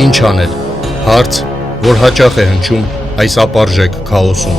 Ինչ անել։ Հարց, որ հաճախ է հնչում այս ապարժեք քաոսում։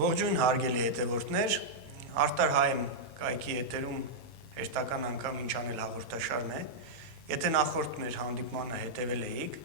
Ողջույն հարգելի հետևորդներ, Արտար Հայեմ կայքի եթերում հերթական անգամ ինչ անել հաղորդաշարն է։ Եթե նախորդ մեր հանդիպմանը հետևել էիք,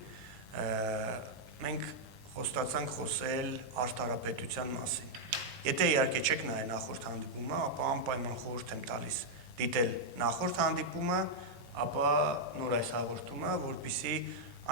մենք խոստացանք խոսել արդարապետության մասին։ Եթե իհարկե չեք նայել նախորդ հանդիպումը, ապա անպայման խորհուրդ եմ տալիս դիտել նախորդ հանդիպումը, ապա նոր այս հաղորդումը, որպեսզի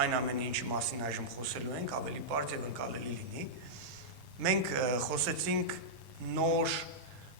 այն ամենի ինչի մասին այժմ խոսելու ենք, ավելի պարզ եւ ընկալելի լինի։ Մենք խոսեցինք նոր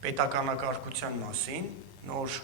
պետականակարգության մասին, նոր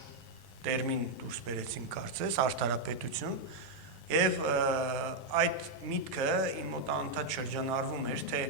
տերմին դուրս բերեցինք կարծես, արդարապետություն, եւ այդ միտքը իմ մոտ անընդհատ շրջանառվում էր, թե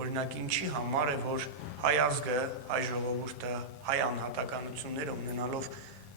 օրինակ ինչի համար է, որ հայ ազգը, հայ ժողովուրդը, հայ անհատականությունները ունենալով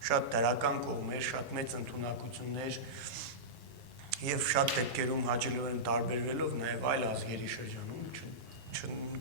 շատ դրական կողմեր, շատ մեծ ընդունակություններ եւ շատ դեպքերում հաճելիորեն տարբերվելով նաեւ այլ ազգերի շրջանում,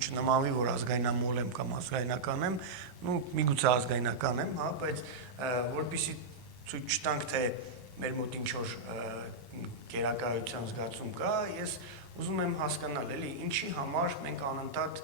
չնմանվի, որ ազգայնամոլ եմ կամ ազգայնական եմ, միգուցե ազգայնական եմ, հա, բայց որպեսզի ցույց տանք, թե մեր մոտ ինչ որ գերակայության զգացում կա, ես ուզում եմ հասկանալ, էլի, ինչի համար մենք անընդհատ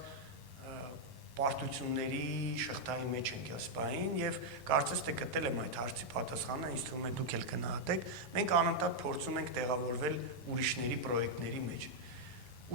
պարտությունների շղթայի մեջ ենք ասպային եւ կարծես թե գտել եմ այդ հարցի պատասխանը, ինձ թվում է դուք էլ կնահատեք, մենք անընդհատ փորձում ենք տեղավորվել ուրիշների պրոյեկտների մեջ։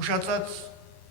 Ուշացած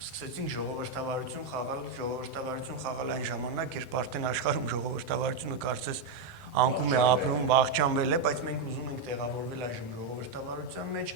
սկսեցինք ժողովրդավարություն խաղալ այն ժամանակ, երբ արդեն աշխարհում ժողովրդավարությունը կարծես անկում է ապրում, վախճանվել է, բայց մենք ուզում ենք տեղավորվել այժմ ժողովրդավարության մեջ,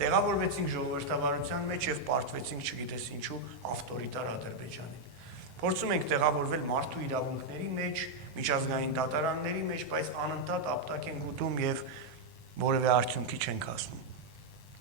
տեղավորվեցինք ժողովրդավարության մեջ եւ պարտվեցինք, չգիտես ինչու, ավտորիտար Ադրբեջանին։ Փորձում ենք տեղավորվել մարդու իրավունքների մեջ, միջազգային դատարանների մեջ, բայց անընդհատ ապտակ ենք ուտում եւ որևէ արդյունքի չենք հասնում։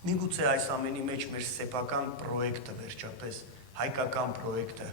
Միգուցե այս ամենի մեջ մեր սեփական պրոյեկտը վերջապես, հայկական պրոյեկտը,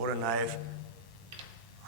որը նաեւ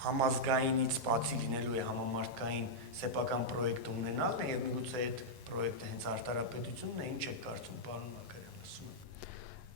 համազգայինից բացի լինելու է համամարտկային սեփական պրոյեկտ ունենալն է եւ միգուցե այդ պրոյեկտը հենց արդարապետությունն է, ինչ եք կարծում, պարոն Մակարյան, ասում եմ։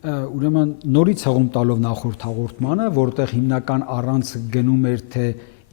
Ուրեմն նորից հաղում տալով նախորդ հաղորդմանը, որտեղ հիմնական առանցքը գնում էր, թե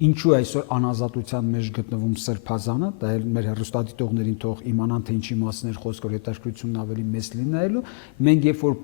ինչու այսօր անազատության մեջ գտնվում Սրբազանը, դա էլ մեր հեռուստադիտողներին թող իմանան, թե ինչի մասին էր խոսքը, որ հետաքրքրությունն ավելի մեծ լինելու, մենք երբ որ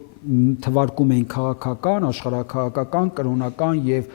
թվարկում էին քաղաքական, աշխարհաքաղաքական, կրոնական եւ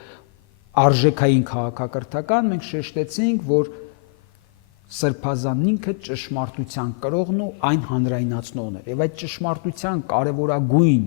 արժեքային քաղաքակրթական, մենք շեշտեցինք, որ Սրբազանն ինքը ճշմարտության կրողն ու այն հանրայնացնողն է, եւ այդ ճշմարտության կարևորագույն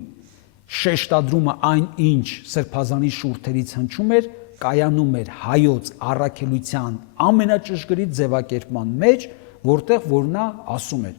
շեշտադրումը այն, ինչ Սրբազանի շուրթերից հնչում էր, կայանում էր հայոց առաքելության ամենաճշգրիտ ձևակերպման մեջ, որտեղ որ նա ասում էր,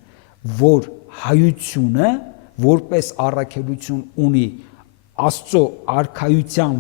որ հայությունը որպես առաքելություն ունի Աստծո արքայության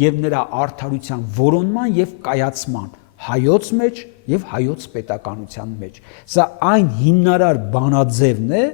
եւ նրա արդարության որոնման եւ կայացման հայոց մեջ եւ հայոց պետականության մեջ։ Սա այն հիմնարար բանաձևն է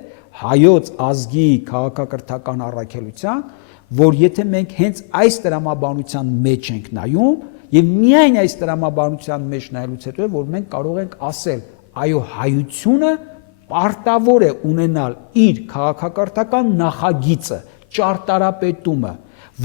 հայոց ազգի քաղաքակրթական առաքելության, որ եթե մենք հենց այս տրամաբանության մեջ ենք նայում եւ միայն այս տրամաբանության մեջ նայելուց հետո որ մենք կարող ենք ասել, այո, հայությունը պարտավոր է ունենալ իր քաղաքակրթական նախագիծը, ճարտարապետումը,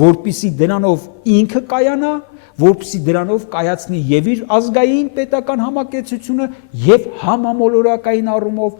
որպիսի դրանով ինքը կայանա, որպեսզի դրանով կայացնի եւ իր ազգային պետական համակեցությունը եւ համամոլորակային առումով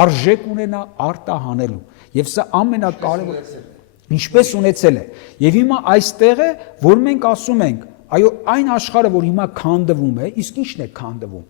արժեք ունենա արտահանելու։ Եվ սա ամենակարևոր ինչպես ունեցել է։ Եվ հիմա այստեղ է, որ մենք ասում ենք, այո, այն աշխարհը, որ հիմա քանդվում է, իսկ ի՞նչն է քանդվում։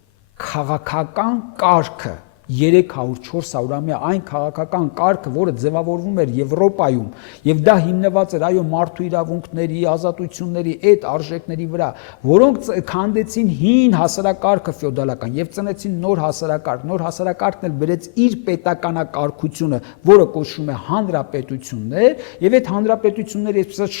Քաղաքական կարգը 300-400-ամյա այն քաղաքական կարգը, որը ձևավորվում էր Եվրոպայում, եւ դա հիմնված էր այո մարդու իրավունքների, ազատությունների, այդ արժեքների վրա, որոնք քանդեցին հին հասարակարգը ֆեոդալական եւ ծնեցին նոր հասարակարգ։ Նոր հասարակարգն էլ բերեց իր պետականակարգությունը, որը կոչվում է հանրապետություններ, եւ այդ հանրապետությունների այսպես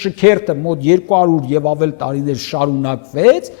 շքերթը մոտ 200 եւ ավել տարիներ շարունակվեց։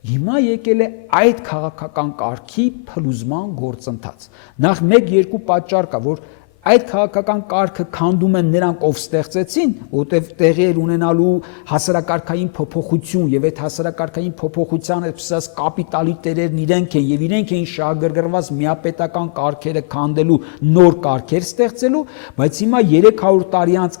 Հիմա եկել է այդ քաղաքական կարգի փլուզման գործընթաց։ Նախ 1-2 պատճառ կա, որ այդ քաղաքական կարգը քանդում են նրանք, ով ստեղծեցին, որտեղ տեղի էր ունենալու հասարակարգային փոփոխություն եւ այդ հասարակարգային փոփոխությանը այսպես կապիտալի տերերն իրենք են եւ իրենք էին շահագրգռված միապետական կարգերը քանդելու, նոր կարգեր ստեղծելու, բայց հիմա 300 տարի անց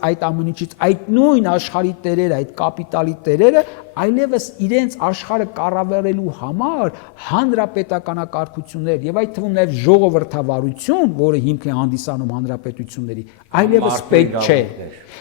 այդ ամենիցից այդ նույն աշխարհի տերերը, այդ կապիտալի տերերը այլևս իրենց աշխարհը կառավարելու համար հանրապետականակարգություններ եւ այդ թվում նաեւ ժողովրդավարություն, որը հիմք է հանդիսանում հանրապետությունների, այլևս պետք չէ,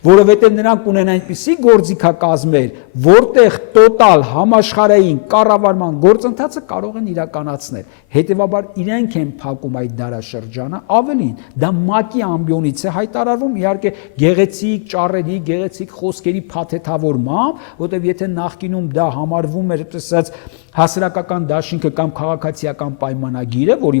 որովհետեւ նրանք ունեն այնպիսի գործիքակազմեր, որտեղ տոտալ համաշխարհային կառավարման գործընթացը կարող են իրականացնել։ Հետևաբար իրենք են փակում այդ դարաշրջանը, ավելին, դա ՄԱԿ-ի ամբիոնից է հայտարարվում, իհարկե գեղեցիկ ճառերի, գեղեցիկ խոսքերի փաթեթավորմամբ, որտեղ եթե նախկինում դա համարվում էր, ասած հասարակական դաշինքը կամ քաղաքացիական պայմանագիրը, որի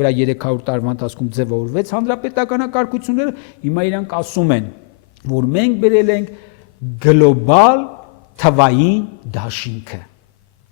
վրա 300 տարվա ընթացքում ձևավորվեց հանրապետականակարգությունները, հիմա իրանք ասում են, որ մենք բերել ենք գլոբալ թվային դաշինքը։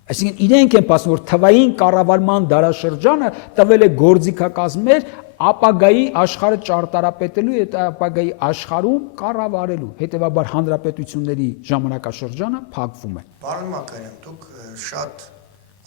Այսինքն իրենք են ասում, որ թվային կառավարման դարաշրջանը տվել է գործիքակազմեր ապագայի աշխարհը ճարտարապետելու եւ ապագայի աշխարհում կառավարելու, հետեւաբար հանրապետությունների ժամանակաշրջանը փակվում է։ Պարոն Մակարյան, դուք շատ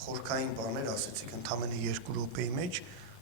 խորքային բաներ ասեցիք ընդամենը 2 րոպեի մեջ,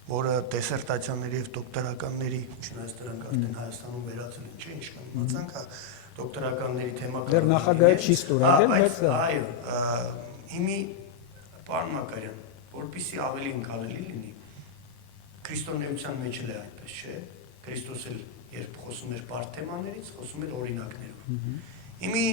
որը դիսերտացիաների եւ դոկտորականների, չնայած դրանք արդեն Հայաստանում վերածել են, չէ՞, ինչքան իմացանք, դոկտորականների թեմա։ Դեռ նախագահը չի ստորագրել, բայց այո, իմի պարոն Մակարյան, որպեսզի ավելի ընկալելի լինի, քրիստոնեության մեջ էլ է այդպես, չէ՞։ Քրիստոս էլ երբ խոսում էր բարդ թեմաներից, խոսում էր օրինակներով։ Իմի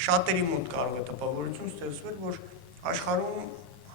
շատերի մոտ կարող է տպավորություն ստեղծվել, որ աշխարհում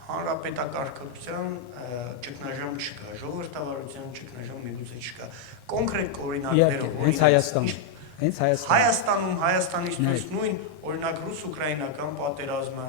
հանրապետակարգության ճգնաժամ չկա, ժողովրդավարության ճգնաժամ միգուցե չկա։ Կոնկրետ օրինակներով, հենց Հայաստանից դուրս նույն օրինակ ռուս-ուկրաինական պատերազմը,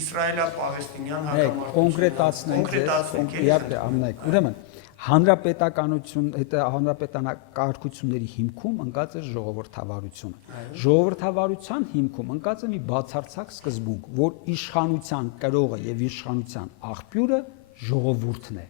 իսրայելա-պաղեստինյան հակամարտությունը, իհարկե ամենայք։ Ուրեմն հանրապետակարգությունների հիմքում ընկած է ժողովրդավարությունը։ Ժողովրդավարության հիմքում ընկած է մի բացարձակ սկզբունք, որ իշխանության կրողը եւ իշխանության աղբյուրը ժողովուրդն է։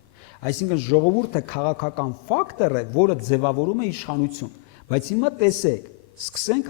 Այսինքն ժողովուրդը քաղաքական ֆակտոր է, որը ձևավորում է իշխանություն։ Բայց հիմա տեսեք, սկսենք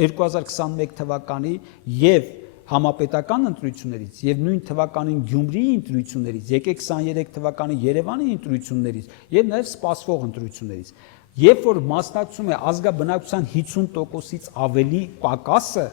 2021 թվականի եւ համապետական ընտրություններից եւ նույն թվականին Գյումրիի ընտրություններից, եկեք 23 թվականի Երևանի ընտրություններից եւ նաեւ սպասվող ընտրություններից, երբ որ մասնակցում է ազգաբնակչության 50%-ից ավելի պակասը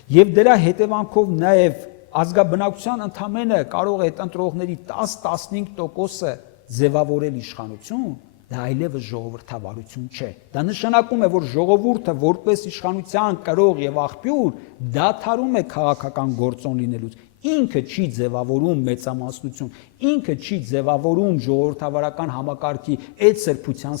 եւ դրա հետևանքով նաեւ ազգաբնակչության ընդամենը կարող է այդ ընտրողների 10-15%-ը ձևավորել իշխանություն, դա այլևս ժողովրդավարություն չէ։ Դա նշանակում է, որ ժողովուրդը որպես իշխանության կրող եւ աղբյուր դադարում է քաղաքական գործոն լինելուց։ Ինքը չի ձևավորում մեծամասնություն, ինքը չի ձևավորում ժողովրդավարական համակարգի այդ սրբության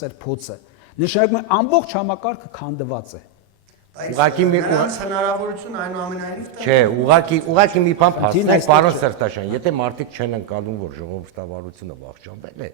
սրբոցը։ Նշանակում է ամբողջ համակարգը քանդված է։ Ուղղակի մի հնարավորություն այնուամենայնիվ չէ, ուղղակի մի բան փաստենք, պարոն Սրտաշյան, եթե մարդիկ չեն ընկալում, որ ժողովրդավարությունը վախճանվել է,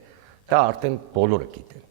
դա արդեն բոլորը գիտեն։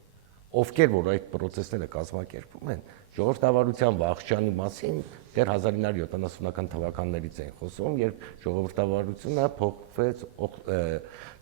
Ովքեր որ այդ process-ները կազմակերպում են, ժողովրդավարության վախճանի մասին դեռ 1970-ական թվականներից են խոսում, երբ ժողովրդավարությունը փոխվեց,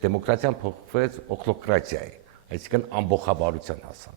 դեմոկրատիան փոխվեց օկլոկրատիայի, այսինքն ամբողջավարության հասան։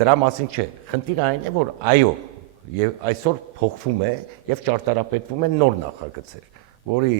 Դրա մասին չէ, խնդիրը այն է, որ այո, եւ այսօր փոխվում է եւ ճարտարապետվում են նոր նախագծեր, որի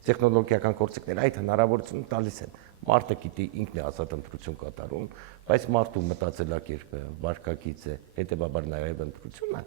տեխնոլոգիական գործիքները այդ հնարավորությունը տալիս են։ Մարդը գիտի ինքն է ազատ ընտրություն կատարում, բայց մարդու մտածելակերպը, վարքագիծը, հետեւաբար նաեւ ընտրությունը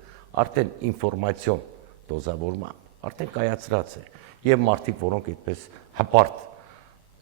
արդեն ինֆորմացիոն դոզավորմամբ արդեն կայացրած է եւ մարդիկ, որոնք այդպես հպարտ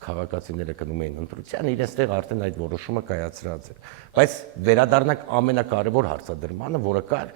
քաղաքացիները գնում էին ընտրության, իրենց տեղ արդեն այդ որոշումը կայացրած էր։ Բայց վերադառնանք ամենակարևոր հարցադրմանը, որը կար,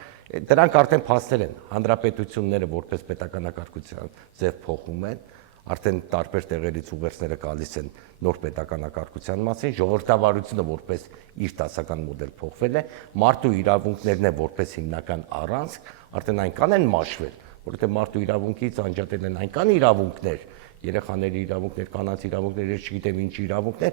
դրանք արդեն փաստեր են, հանրապետությունները որպես պետականակարգության ձև փոխում են, արդեն տարբեր տեղերից ուղերձները գալիս են նոր պետականակարգության մասին, ժողովրդավարությունը որպես իր դասական մոդել փոխվել է, մարդու իրավունքներն են որպես հիմնական առանցք, արդեն այնքան են մաշվել, որովհետև մարդու իրավունքից անջատել են այնքան իրավունքներ, երեխաների իրավունքներ, կանանց իրավունքներ, ես չգիտեմ ինչ իրավունքներ,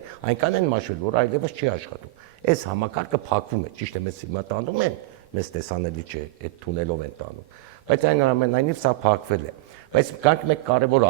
այնքան են մաշվել, որ այլևս չի աշխատում։ Այս համակարգը փակվում է, ճիշտ է, մեզ հիմա տանում են, մեզ տեսանելի չէ, այդ թունելով են տանում, բայց այնուամենայնիվ սա փակվել է։ Բայց կանք մեկ կարևոր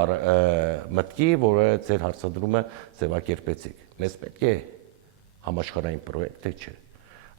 մտքի, որը ձեր հարցադրումը ձևակերպեցիք։ Մեզ պետք է համաշխարհային պրոյեկտ, թե չէ։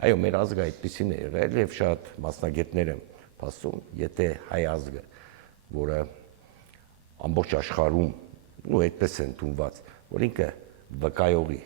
Այո, մեր ազգը այդպեսին է եղել եւ շատ մասնագետներ են ասում, եթե հայ ազգը, որը ամբողջ աշխարհում ու այդպես են ընդունված, որ ինքը վկայողի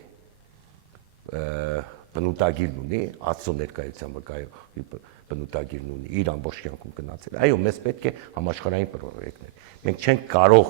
բնութագիր ունի, Աստծո ներկայության վկայողի բնութագիրն ունի, իր ամբողջ կյանքում գնացել։ Այո, մեզ պետք է համաշխարհային պրոյեկտներ։ Մենք չենք կարող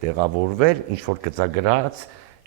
տեղավորվել ինչ որ գծագրած,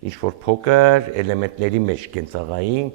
ինչ որ փոքր էլեմենտների մեջ կենցաղային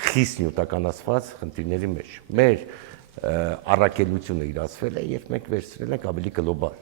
խիստ նյութականացված խնդիրների մեջ։ Մեր առաքելությունը իրացվել է, երբ մենք վերցրել ենք ավելի գլոբալ։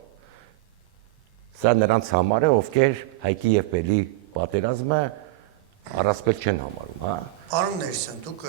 Սա նրանց համար է, ովքեր Հայկի եւ Բելի պատերազմը առասպել չեն համարում, հա։ Պարոն Ներսյան, դուք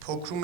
փորձում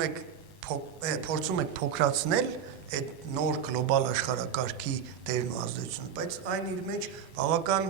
եք փոքրացնել այդ նոր գլոբալ աշխարհակարգի դերն ու ազդեցությունը, բայց այն իր մեջ բավական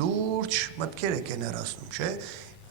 լուրջ մտքեր եք ներառնում, չէ՞։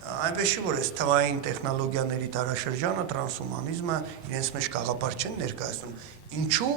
Այնպես չի, որ այս թվային տեխնոլոգիաների դարաշրջանը, տրանսհումանիզմը իրենց մեջ գաղափար չեն ներկայացնում։ Ինչու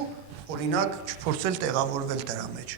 օրինակ չփորձել տեղավորվել դրա մեջ։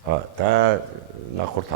Հա, դա նախորդ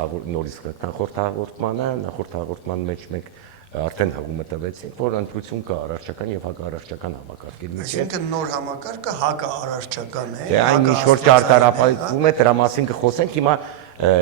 հաղորդման մեջ մենք արդեն հղումը տվեցինք, որ ընտրություն կա առարչական եւ հակաառարչական համակարգերի մեջ։ Այսինքն նոր համակարգը հակաառարչական է։ Դե այն ինչ որ ճարտարապետում է, դրա մասին կխոսենք հիմա,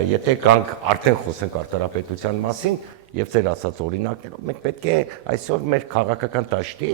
եթե կանք արդեն խոսենք արտարապետության մասին եւ ձեր ասած օրինակներով, մենք պետք է այսօր մեր քաղաքական դաշտի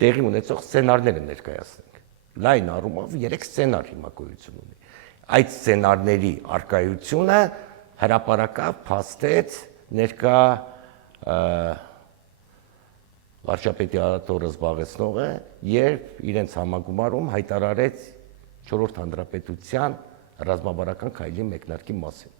տեղի ունեցող սցենարները ներկայացնենք։ Լայն առումով 3 սցենար հիմա գոյություն ունի։ Այդ սցենարների արկայությունը հրապարակավ փաստեց ներկա վարչապետի զբաղեցնողը, երբ իրենց համագումարում հայտարարեց 4-րդ հանրապետության ռազմավարական քայլի մեկնարկի մասին։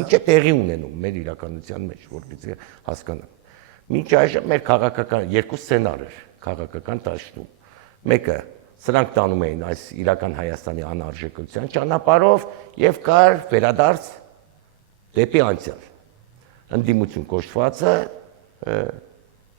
Ինչ է տեղի ունենում մեր իրականության մեջ, որպեսզի հասկանանք։ Մինչ այժմ մեր քաղաքական 2 սցենար էր քաղաքական դաշտում։ Մեկը սրանք տանում էին այս իրական Հայաստանի անարժեքության ճանապարհով եւ կար վերադարձ դեպի անցյալ։ Ընդդիմություն կոչվածը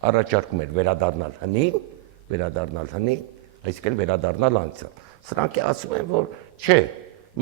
առաջարկում էր վերադառնալ հնի, այսինքն վերադառնալ անցյալ։ Սրանք ասում են, որ չէ,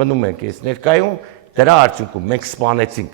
մնում ենք այս ներկայում, դրա արդյունքում մենք սպանեցինք,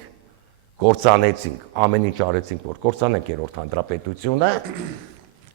կործանեցինք, ամեն ինչ արեցինք, որ կործանենք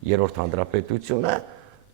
3-րդ հանրապետությունը,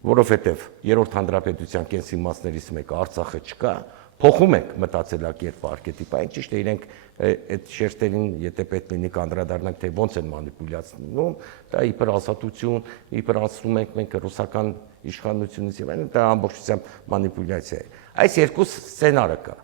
որովհետև 3-րդ հանրապետության կենսիմաստներից մեկը Արցախը չկա, փոխում ենք մտածելակերպը, արքետիպային, ճիշտ է, իրենք այդ շերտերին, եթե պետք լինի կանդրադառնանք, թե ոնց են մանիպուլյացնում, դա իբր ազատություն, իբր ասում ենք մենք ռուսական իշխանությունից եւ այլն, դա ամբողջությամբ մանիպուլյացիա է։ Այս 2 սցենարը կա։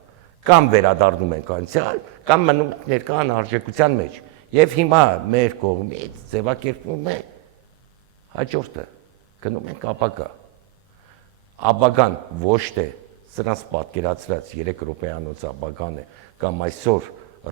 Կամ վերադառնում ենք անցյալ, կամ մնում ենք ներկա անարժեքության մեջ։ Եվ հիմա մեր կողմից ձևակերպվում է հաջորդը, գնում ենք ապագա։ Ապագան ոչ թե սրանց պատկերացրած 3 րոպեանոց ապագան է, կամ այսօր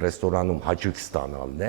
ռեստորանում հաճույք ստանալն է,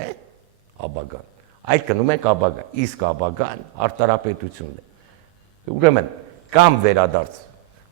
ապագան։ Այլ գնում ենք ապագա, իսկ ապագան արտարապետությունն է։ Ուրեմն, կամ վերադարձ,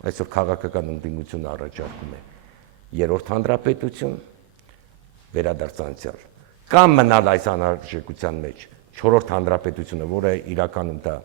այսօր քաղաքական ընդդիմությունը առաջարկում է 3-րդ հանրապետություն, վերադարձ անցյալ, կամ մնալ այս անարժեքության մեջ 4-րդ հանրապետությունը, որը իրականում դա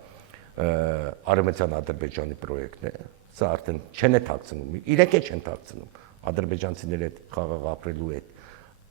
Արևմտյան Ադրբեջանի պրոյեկտն է, սա արդեն չեն է թաքցնում, իրենք է չեն թաքցնում, ադրբեջանցիների հետ խաղաղ ապրելու հետ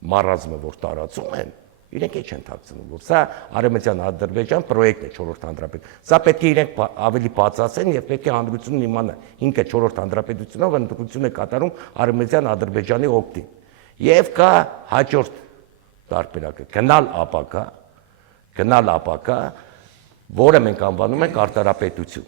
մարազմը, որ տարածում են, իրենք է չեն թաքցնում, որ սա Արևմտյան Ադրբեջան պրոյեկտ է 4-րդ հանրապետություն։ Սա պետք է իրենք ավելի բացասեն եւ պետք է հանրությունն իմանա, ինքը 4-րդ հանրապետությունով ընտրություն է կատարում Արևմտյան Ադրբեջանի օգտին։ Եվ կա հաջորդ տարբերակը՝ գնալ ապակա, որը մենք անվանում ենք արտարապետություն։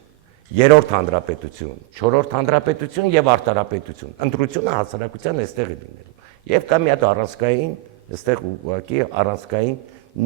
3-րդ հանրապետություն, 4-րդ հանրապետություն եւ արտարապետություն։ Ընտրությունը հասարակության այստեղ է լինելու։ Եվ կա մի հատ առանցքային, այստեղ ուղղակի առանցքային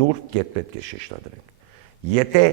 նուրբ կետ պետք է շեշտադրենք։ Եթե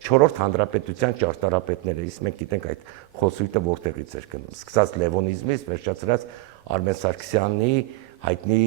4-րդ հանրապետության ճարտարապետները, իսկ մենք գիտենք այդ խոսույթը որտեղից էր գնում, սկսած լևոնիզմից, վերջացրած Արմեն Սարգսյանի հայտնի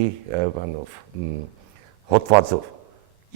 բանով հոդվածով,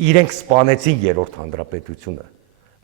իրենք սպանեցին 3-րդ հանրապետությունը,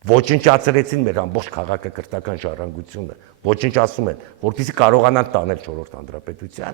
ոչնչացրեցին մեր ամբողջ քաղաքակրթական ժառանգությունը, ոչնչացում են, որպեսզի կարողանան տանել 4-րդ հանրապետության,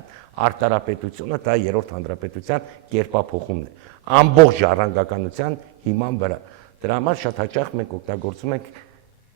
արտարապետությունը դա 3-րդ հանրապետության կերպափոխումն է, ամբողջ ժառանգականության հիման վրա։ Դրա համար շատ հաճախ մենք օգտագործում ենք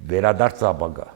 վերադարձ ապագա։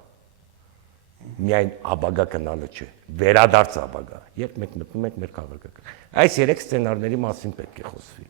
Միայն ապագա գնալը չէ, վերադարձ ապագա, երբ մենք մտնում ենք մեր քաղաքական։ Այս 3 սցենարների մասին պետք է խոսվի։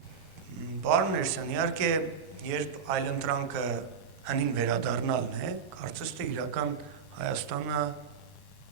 Պարոն Ներսյան, իհարկե, երբ այլընտրանքը հնին վերադառնալն է, կարծես թե իրական Հայաստանը,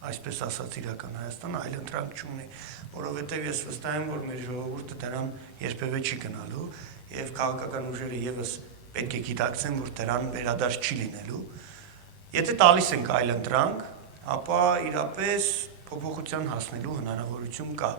այսպես ասած իրական Հայաստանը այլընտրանք չունի, որովհետև ես վստահ եմ, որ մեր ժողովուրդը դրան երբևէ չի գնալու եւ քաղաքական ուժերը եւս պետք է գիտակցեն, որ դրան վերադարձ չի լինելու։ Եթե տալիս ենք այլընտրանք, ապա իրապես փոփոխության հասնելու հնարավորություն կա։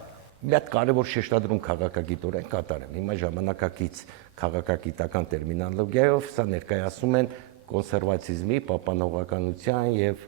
Մի հատ կարևոր շեշտադրում քաղաքագիտորեն կատարեմ։ Հիմա ժամանակակից քաղաքագիտական տերմինոլոգիայով սա ներկայացնում են կոնսերվատիզմի, պապանողականության եւ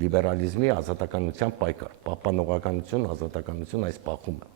լիբերալիզմի ազատականության պայքար։ Պապանողականություն, ազատականություն այս պահում է։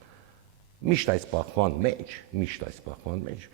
Միշտ այս պահման մեջ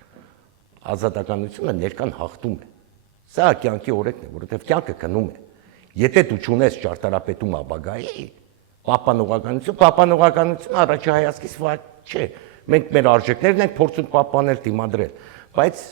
ազատականությունը ներկան հաղթում է։ Սա կյանքի օրենքն է, որովհետեւ կյանքը գնում է։ Եթե դու ճունես ճարտարապետում ապագայի, պապանողականություն առաջի հայացքից վատ չէ։ Մենք մեր արժեքներն ենք փորձում պահպանել, դիմադրել, բայց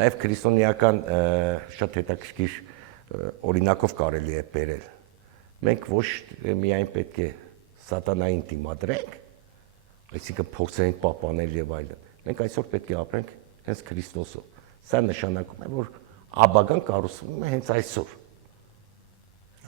նաև քրիստոնեական շատ հետաքրքիր օրինակով կարելի է բերել։ Մենք ոչ միայն պետք է սատանային դիմադրենք, այսինքն փորձենք պահպանել եւ այլն։ Մենք այսօր պետք է ապրենք հենց Քրիստոսով։ Սա նշանակում է, որ ապագան կառուցվում է հենց այսօր։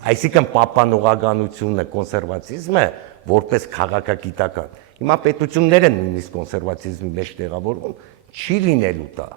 Այսինքն պապանողականությունը, կոնսերվատիզմը որպես քաղաքագիտական։ Հիմա պետությունները նույնիսկ կոնսերվատիզմի մեջ տեղավորվում չի լինելու դա,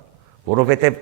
որովհետև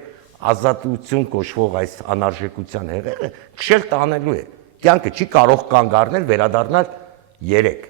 ազատություն կոչվող այս անարժեքության հեղեղը քշել տանելու է։ Կյանքը չի կարող կանգ առնել, վերադառնալ 3։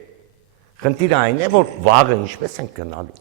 Խնդիրը այն է, որ վաղը ինչպես են գնալու։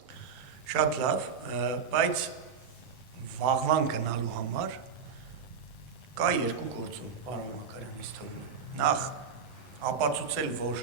Շատ լավ, բայց վաղվան գնալու համար կա երկու գործում, պարոն Մակարյանից թվում է։ Նախ ապացուցել, որ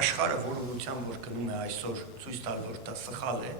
աշխարհը որ ուղղությամբ որ գնում է այսօր, ցույց տալ, որ դա սխալ է,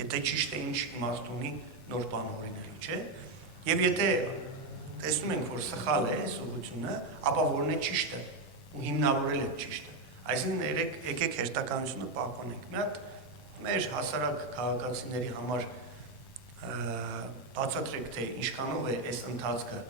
եթե ճիշտ է, ինչ իմաստ ունի նոր բան օրինելու, չէ՞։ Եվ եթե տեսնում ենք, որ սխալ է այս ուղղությունը, ապա որն է ճիշտը ու հիմնավորել է ճիշտը։ Այսինքն եկեք հերթականությունը պահպանենք։ Մի հատ մեր հասարակ քաղաքացիների համար բացատրեք, թե ինչքանով է այս ընթացքը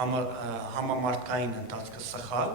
համամարտկային ընթացքը սխալ,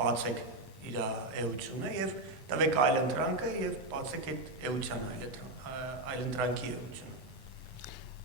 բացեք իր էությունը եւ տվեք այլընտրանքը եւ բացեք այդ էության այլընտրանքի էությունը։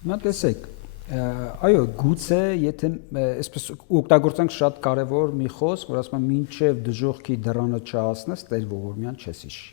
Հիմա տեսեք, այո, գուցե եթե այսպես օգտագործենք շատ կարևոր մի խոսք, որ ասում եմ մինչև դժոխքի դռանը չհասնես, Տեր ողորմյան չես հիշի։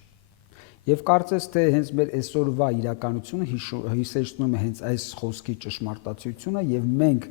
Եվ կարծես թե հենց մեր այսօրվա իրականությունը հիշեցնում է հենց այս խոսքի ճշմարտացիությունը եւ մենք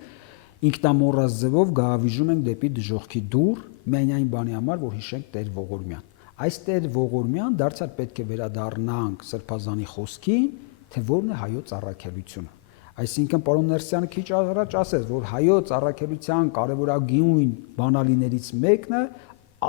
ինքնամոռաց ձևով գահավիժում ենք դեպի դժոխքի դուռ միայն այն բանի համար, որ հիշենք Տեր ողորմյան։ Այս Տեր ողորմյան դարձյալ պետք է վերադառնանք Սրբազանի խոսքին, թե որն է հայոց առաքելությունը։ Այսինքն պարոն Ներսյանը քիչ առաջ ասեց, որ հայոց առաքելության կարևորագույն բանալիներից մեկն է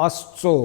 Աստծո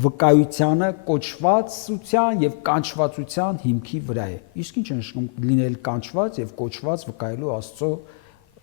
վկայությանը կոչվածության եւ կանչվածության հիմքի վրա է։ Իսկ ինչ է նշանակում լինել կանչված եւ կոչված վկայելու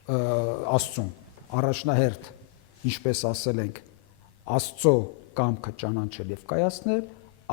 Աստծուն։ Առաջնահերթ, ինչպես ասել ենք, Աստծո կամքը ճանաչել եւ կայացնել,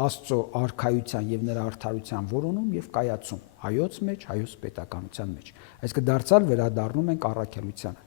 Աստծո արքայության եւ նրա արդարության որոնում եւ կայացում հայոց մեջ, հայոց պետականության մեջ։ Այսինքն դարձյալ վերադառնում ենք առաքելությանը։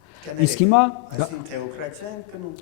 Իսկ հիմա այսինքն թեոկրատիա են գնում։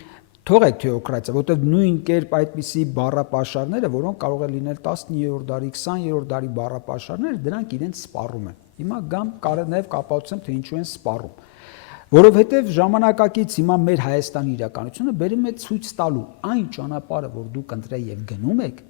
Թողեք թեոկրատիա, որովհետև նույն կերպ այդպիսի բառապաշարները, որոնք կարող է լինել 19-րդ դարի, 20-րդ դարի բառապաշարները, դրանք իրենց սպառում են։ Հիմա գամ նաև կապացուցեմ, թե ինչու են սպառում։ Որովհետև ժամանակակից հիմա մեր Հայաստանի իրականությունը բերում է ցույց տալու այն ճանապարհը, որ դուք ընտրել եւ գնում եք,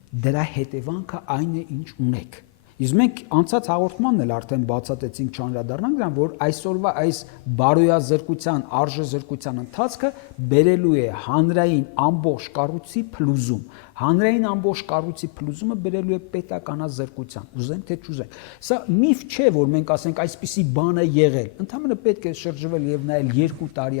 դրա հետևանքը այն է, ինչ ունեք։ Իսկ մենք անցած հաղորդմանն էլ արդեն բացատրեցինք, չանդրադառնանք դրան, որ այսօրվա այս բարոյազրկության, արժեզրկության ընթացքը բերելու է հանրային ամբողջ կառույցի փլուզում։ Հանրային ամբողջ կառույցի փլուզումը բերելու է պետականազրկության, ուզենք թե չուզենք։ Սա միֆ չէ, որ մենք ասենք այսպիսի բան է եղել։ Ընդհանրապես պետք է շրջվել եւ նայել 2 տարի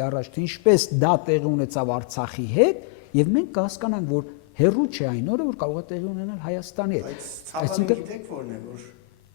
առաջ, թե ինչպես դա տեղի ունեցավ Արցախի հետ, եւ մենք կհասկանանք, որ հերու չէ այն օրը, որ կարող է տեղի ունենալ Հայաստանի հետ։ Բայց ցավալի գիտեք որն է, որ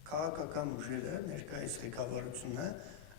քաղաքական ուժերը, ներկայիս ղեկավարությունը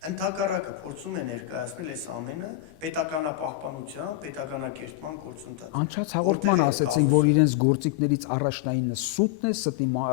ընդհակառակը փորձում է ներկայացնել այս ամենը պետականապահպանության, պետականակերտման գործընթաց։ Անցած հաղորդման ասեցինք, որ իրենց գործիքներից առաջնայինը սուտն է,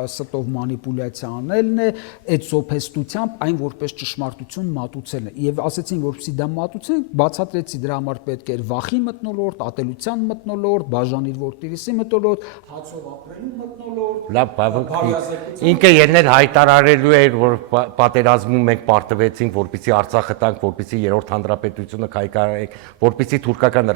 ստով մանիպուլյացիա անելն է, այդ սոփեստությամբ այն որպես ճշմարտություն մատուցելն է։ Եվ ասեցինք, որպեսզի դա մատուցենք, բացատրեցի դրա համար պետք էր վախի մթնոլորտ, ատելության մթնոլորտ, բաժանիր ворտիրիսի մթնոլորտ, հացով ապրելու մթնոլորտ։ Լավ, բավական։ Ինքը ելներ հայտարարելու էր, որ պատերազմում մենք պարտվեցինք, որպեսզի Արցախը տանք, որպեսզի երրորդ հանրապետությունը կայքարենք, որպեսզի թուրքական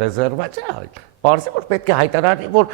ռեզերվացիա, բարձր որ պետք է հայտարարի, որ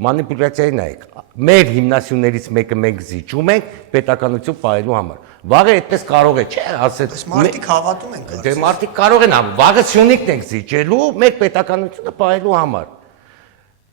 մանիպուլյացիայի նայեք, մեր հիմնասյուներից մեկը մենք զիջում ենք պետականություն պահելու համար։ Վաղը այդպես կարող է, չէ, ասել։ Բայց մարդիկ հավատում են Դե մարդիկ կարող են, վաղը սյունիկն ենք զիջելու մեր պետականությունը պահելու համար։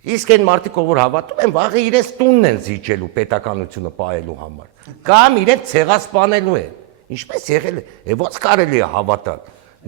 Իսկ այն մարդիկ, որ հավատում են, վաղը իրենց տունն են զիջելու պետականությունը պահելու համար։ Կամ իրենց ցեղասպանելու են։ Ինչպես եղել է, ոնց կարելի է հավատալ։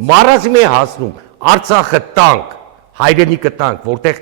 Մարազմի է հասնում, Արցախը տանք, հայրենիքը տանք, որտեղ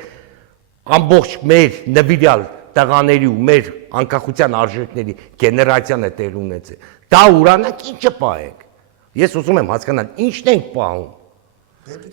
ամբողջ մեր նվիրյալ տղաների ու մեր անկախության արժեքների գեներացիան է տեղ ունեցել։ Դա ուրանանք ինչը պահենք։ Ես ուզում եմ հասկանալ, ինչն ենք պահում։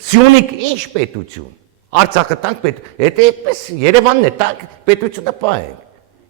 Սյունիք ինչ պետություն։ Արցախը տանք եթե այդպես Երևանն է տանք պետությունը պահենք։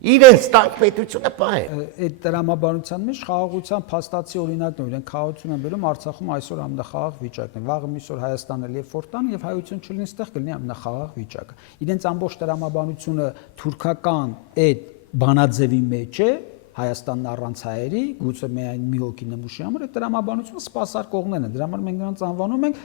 Իրենց տանք պետությունը պահենք։ Այդ տրամաբանության մեջ խաղաղության փաստացի օրինակն է, իրենք խաղաղություն են բերում Արցախում այսօր ամենախաղաղ վիճակն է։ Վաղը միսօր Հայաստանը լիև ֆորտան եւ հայություն չլինի, այդտեղ կլինի ամենախաղաղ վիճակը։ Իրենց ամբողջ տրամաբանությունը թուրքական այդ բանաձևի մեջ է, Հայաստանն առանց հայերի, գուցե միայն մի հոգի նմուշի համար, այդ տրամաբանությունը սպասարկողներն են։ Դրա համար մենք նրանց անվանում ենք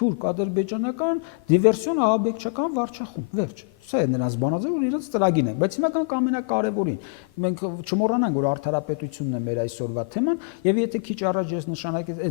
թուրք-ադրբեջանական դիվերսիոն ահաբեկչական վարչախումբ։ Վերջ։ Սա է նրանց բանաձևը, որ իրենց ծրագին է, բայց հիմնական ամենակարևորին մենք չմոռանանք, որ արդարապետությունն է մեր այսօրվա թեման, եւ եթե քիչ առաջ ես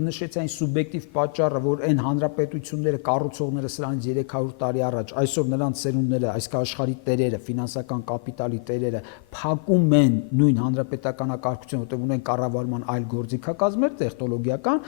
նշեցի այն սուբյեկտիվ պատճառը, որ այն հանրապետությունները կառուցողները սրանից 300 տարի առաջ այսօր նրանց սերունդները, այս աշխարհի տերերը, ֆինանսական կապիտալի տերերը փակում են նույն հանրապետականակարգությունը, որտեղ ունեն կառավարման այլ գործիքակազմեր, տեխնոլոգիական,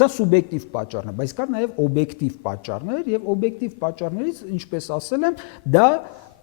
սա սուբյեկտիվ պատճառն է, բայց կար նաև օբյեկտիվ պատճառներ եւ օբյեկտիվ պատճառներից, ինչպես ասել եմ, դա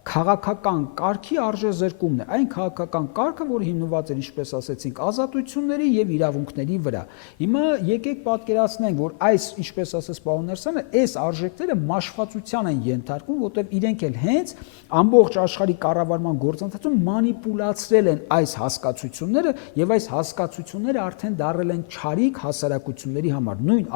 քաղաքական կարգի արժեզրկումն է, այն քաղաքական կարգը, որը հիմնված է, ինչպես ասեցինք, ազատությունների եւ իրավունքների վրա։ Հիմա եկեք պատկերացնենք, որ այս, ինչպես ասես պարոն Ներսյանը, այս արժեքները մաշվածության են ենթարկվում, որտեղ իրենք էլ հենց ամբողջ աշխարհի կառավարման գործընթացում մանիպուլացրել են այս հասկացությունները եւ այս հասկացությունները արդեն դարել են չարիք հասարակությունների համար։ Նույն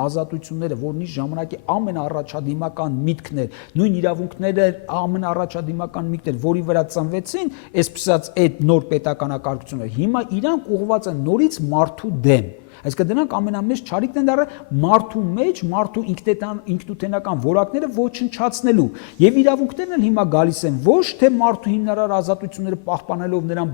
ազատությունները, որն իր ժամանակի ամենաառաջադիմական միտքն էր, նույն իրավունքները ամենաառաջադիմական միտքեր, որի վրա ծնվեցին, այսպես այդ նոր պետականակարգությունը, հիմա իրանք ուղղված են նորից մարդու դեմ։ Այսինքն դրանք ամենամեծ չարիքն են դառել մարդու մեջ, մարդու ինքնութենական որակները ոչնչացնելու եւ իրավունքներն էլ հիմա գալիս են ոչ թե մարդու հիմնարար ազատությունները պահպանելով նրան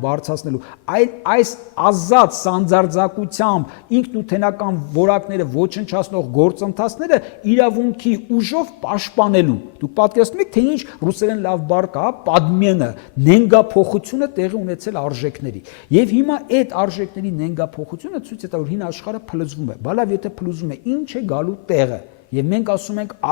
բարձրացնելու, այլ այս ազատ սանձարձակությամբ ինքնութենական որակները ոչնչացնող գործընթացները իրավունքի ուժով պաշտպանելու։ Դուք պատկերացնում եք, թե ինչ ռուսերեն լավ բառ կա, падмена, նենգափոխությունը տեղի ունեցել արժեքների։ Եվ հիմա այդ արժեքների նենգափոխությունը ցույց է տա, որ հին աշխարհը փլուզվում է, բալավ եթե փլուզվում է, ինչ է գալու տեղը, եւ մենք ասում ենք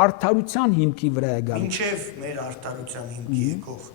արդարության հիմքի վրա է գալու։ Ինչև մեր արդարության հիմքի եկող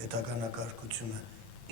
պետականակարգությունը,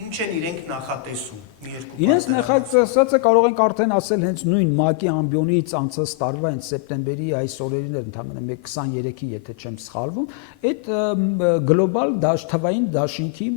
ինչ են իրենք նախատեսում, մի երկու իրենց նախատեսածը կարող ենք արդեն ասել հենց նույն ՄԱԿ-ի ամբիոնից անցած տարվա հենց սեպտեմբերի այս օրերին էր, ընդամենը 23-ի, եթե չեմ սխալվում, այդ գլոբալ թվային դաշինքի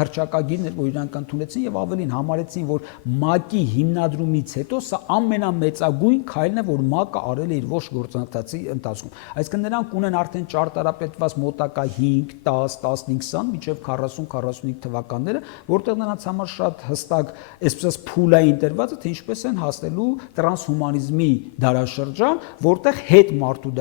հռչակագիրն էր, որ իրանք ընդունեցին եւ ավելին համարեցին, որ ՄԱԿ-ի հիմնադրումից հետո սա ամենամեծագույն քայլն է, որ ՄԱԿ-ը արել է իր ողջ գործընթացի ընթացքում։ Այսինքն նրանք ունեն արդեն ճարտարապետված մոտակա 5, 10, 15, 20 մինչև 40-45 թվականները, որտեղ նրանց համար շատ հստակ, այսպես փուլային տրվածը, թե ինչպես են հասնելու տրանսհումանիզմի դարաշրջան, որտեղ հետ մարդու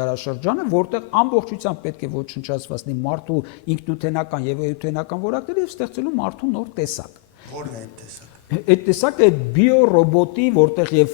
դարաշրջանը, որտեղ ամբողջությամբ պետք է ոչնչացված լինի մարդու ինքնութենական եւ էութենական որակները եւ ստեղծելու մարդու նոր տեսակ։ Որն է այդ տեսակը։ Այդ տեսակը բիոռոբոտի, որտեղ եւ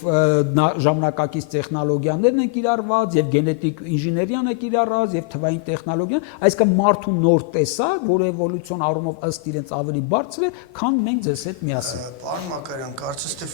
ժամանակակից տեխնոլոգիաներն են կիրառված, եւ գենետիկ ինժեներիան է կիրառված, եւ թվային տեխնոլոգիան, այսինքն մարդու նոր տեսակ, որը էվոլյուցիոն առումով ըստ իրենց ավելի բարձր է, քան մենք ձեզ հետ միասին։ Պարոն Մակարյան, կարծես թե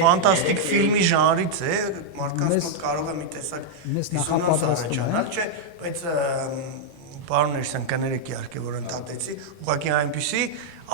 ֆանտաստիկ ֆիլմի ժանրից է, մարդկանց մոտ կարող է մի տեսակ նախապատրաստանալ, չէ, բայց պարոն Ներսյան, կներեք իհարկե, որ ընդհատեցի, ուղղակի այնպեսի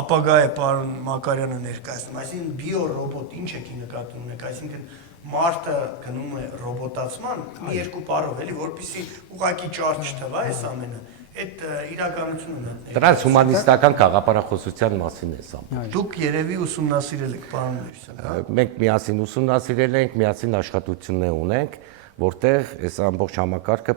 ապագա է պարոն Մակարյանը ներկայացնում, այսինքն բիոռոբոտ ինչ եք նկատում եք, այսինքն մարդը գնում է ռոբոտացման, մի երկու բառով էլի, որպեսզի ուղղակի ճար չթվա այս ամենը, այդ իրականությունը Տրանսհումանիստական գաղափարախոսության մասին է սա։ Դուք երևի ուսումնասիրել եք, պարոն Ներսյան։ Մենք միասին ուսումնասիրել ենք, միասին աշխատություններ ունենք, որտեղ այս ամբողջ համակարգը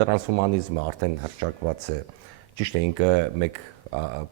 տրանսհումանիզմը արդեն հռչակված է, ճիշտ է, ինքը մեկ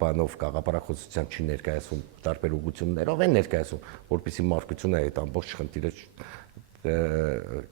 բանով գաղափարախոսության չի ներկայացում, տարբեր ուղղություններով է ներկայացում, որպեսզի մարդկությունը այդ ամբողջ խնդիրը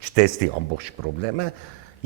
չտեսնի ամբողջ խնդրը,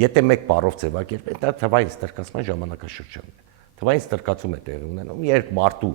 եթե մեկ բառով ձևակերպել, դա թվային ստրկացման ժամանակաշրջանն է։ թվային ստրկացում է տեղի ունենում, երբ մարդու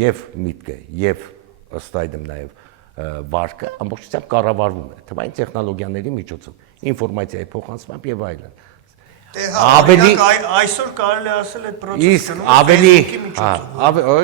եւ միտքը եւ ըստ այդմ նաեւ վարկը ամբողջությամբ կառավարվում է թվային տեխնոլոգիաների միջոցով, ինֆորմացիայի փոխանցմամբ եւ այլն։ Ավելի այսօր կարելի ասել այդ process-ը ավելի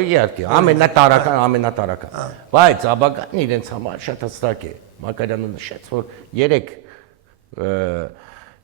իհարկե ամենատարական, բայց ապագան իրենց համար շատ հստակ է։ Մակարյանը նշեց, որ երեք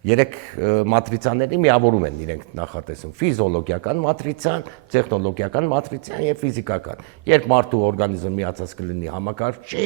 մատրիցաների միավորում են իրենք նախատեսում՝ ֆիզիոլոգիական մատրիցան, տեխնոլոգիական մատրիցան եւ ֆիզիկական։ Երբ մարդու օրգանիզմը միացած կլինի համակարգչի,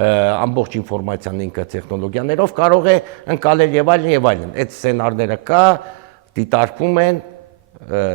ամբողջ ինֆորմացիան ինքը տեխնոլոգիաներով կարող է ընկալել եւ այլն եւ այլն։ Այդ սցենարները կա, դիտարկվում են,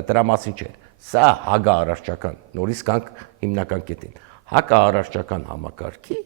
դրա մասին չէ։ Սա հակաառարչական, նորից կանք հիմնական կետին։ Հակաառարչական համակարգի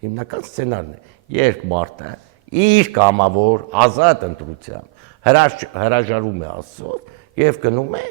հիմնական սցենարն է, երբ մարդը իր կամավոր ազատ ընտրությամբ հրաժարվում է Աստծոց եւ գնում է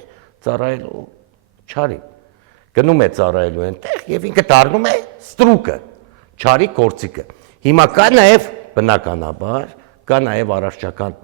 ծառայելու չարին։ Գնում է ծառայելու այնտեղ եւ ինքը դառնում է ստրուկը, չարի կորցիկը։ Հիմա կա նաեւ բնականաբար, կա նաեւ առարչական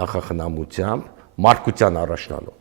նախախնամությամբ մարդկության առաջնալու։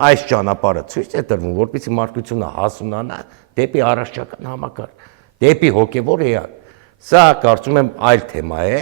Այս ճանապարհը ցույց է տրվում, որպեսզի մարդկությունը հասունանա դեպի առարչական համակարգ, դեպի հոգեվոր էակ։ Սա կարծում եմ այլ թեմա է,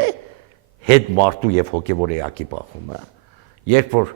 հետ մարդու եւ հոգեվոր էակի բախումը, երբ որ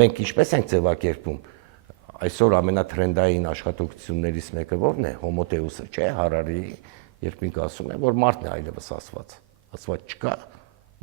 մենք ինչպես ենք ձևակերպում այսօր ամենաթրենդային աշխատողություններից մեկը որն է, Homo Deus-ը, չէ, Հարարի, երբ ինքը ասում է, որ մարդն է այլևս ասված չկա,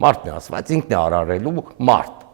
մարդն է ասված, ինքն է արարելու մարդ։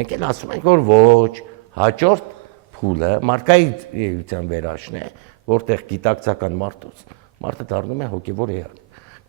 Մենք էլ ասում ենք, որ ոչ, հաջորդ փուլը մարդկային վերաշն է, որտեղ գիտակցական մարդը դառնում է հոգեվոր էակ։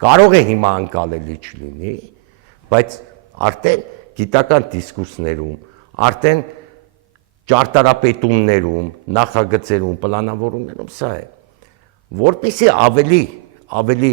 Կարող է հիմա անկալելի չլինի, բայց արդեն գիտական դիսկուրսներում, արդեն ճարտարապետումներում, նախագծերում, պլանավորումներում սա է։ Որպեսզի ավելի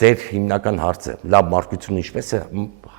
ձեր հիմնական հարցը, լավ մարդկությունը ինչպես է,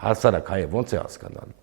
հասարակ հայը ոնց է հասկանալու։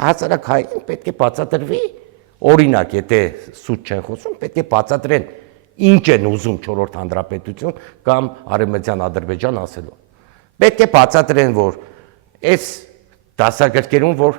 Հասարակ հային պետք է բացատրվի, օրինակ, եթե սուտ չեն խոսում, պետք է բացատրեն ինչ են ուզում 4-րդ հանրապետություն կամ Արևմտյան Ադրբեջան ասելով։ Պետք է բացատրեն, որ այս դասագրքերում, որ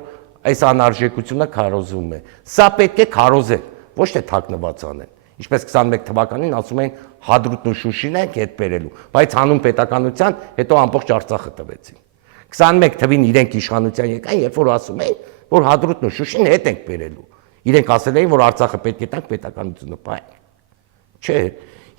այս անարժեքությունը քարոզվում է, սա պետք է քարոզել, ոչ թե թաքնված անել։ Ինչպես 21 թվականին ասում էին Հադրութն ու Շուշին ենք հետ բերելու, բայց հանուն պետականության հետո ամբողջ Արցախը տվեցին։ 21 թվին իրենք իշխանության եկան, երբ որ ասում էին, որ Հադրութն ու Շուշին հետ ենք բերելու։ Իրենք ասել էին, որ Արցախը պետք է տանք պետականությունը պահենք։ Չէ,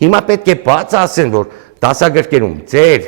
հիմա պետք է բաց ասեն, որ դասագրքերում ձեր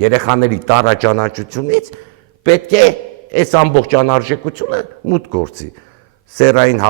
երեխաների տարաճանաչությունից պետք է այս ամբողջ անարժեքությունը մուտք գործի։ Սեռային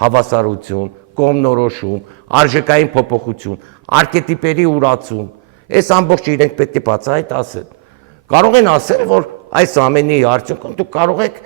հավասարություն, կողմնորոշում, արժեքային փոփոխություն, արքետիպերի ուրացում, այս ամբողջը իրենք պետք է բացահայտ ասեն։ Կարող են ասել, որ այս ամենի արդյունքում դուք կարող եք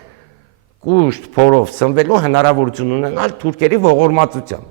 կուշտ փորով սնվելու հնարավորություն ունենալ թուրքերի ողորմածությամբ։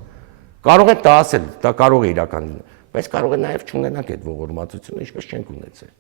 Կարող է դա ասել, դա կարող է իրական լինել, բայց կարող է նաև չունենանք այդ ողորմածությունը, ինչպես չենք ունեցել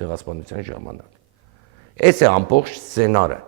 ցեղասպանության ժամանակ։ Այս է ամբողջ սցենարը։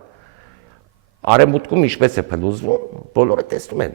Արևմուտքում ինչպես է փլուզվում, բոլորը տեսնում են։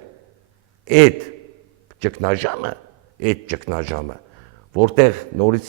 Այդ ճգնաժամը, որտեղ նորից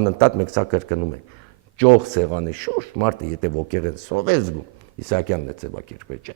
անընդհատ մենք սա կրկնում ենք, ճոխ սեղանի շուրջ մարդը եթե ոգեղեն սով է զգում, Իսահակյանն է ձևակերպել, չէ։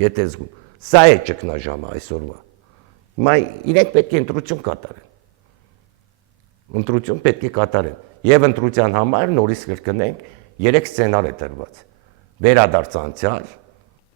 Եթե զգում, սա է ճգնաժամը այսօրվա։ Հիմա իրենք պետք է ընտրություն կատարեն։ Ընտրություն պետք է կատարեն։ Եվ ընտրության համար նորից կրկնենք 3 սցենար է տրված։ Վերադարձ անցյալ,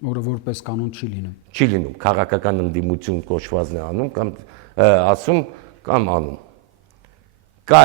որը որպես կանոն չի լինում։ Չի լինում, քաղաքական ընդդիմություն կոչվածն է անում կամ ասում կամ անում։ Կա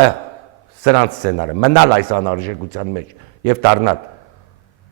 սրանց սցենարը, մնալ այս անարժեքության մեջ եւ դառնալ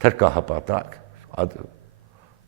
թրկահպատակ,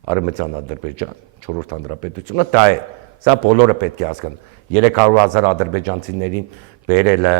Արևմտյան Ադրբեջան, 4-րդ հանրապետությունը, դա է։ Սա բոլորը պետք է հասկանան։ 300,000 ադրբեջանցիներին բերելը,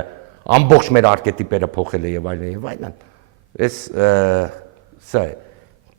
ամբողջ մեր արքետիպերը փոխելը եւ այլն եւ այլն։ Այս սա է։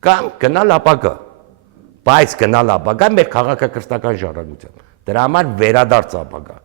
Կամ գնալ ապագա, բայց գնալ ապագա մեր քաղաքակրթական ժառանգությամբ։ Դրա համար վերադարձ ապագա։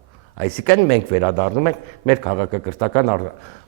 Այսինքն մենք վերադառնում ենք մեր քաղաքակրթական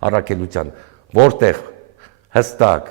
առաքելության, որտեղ հստակ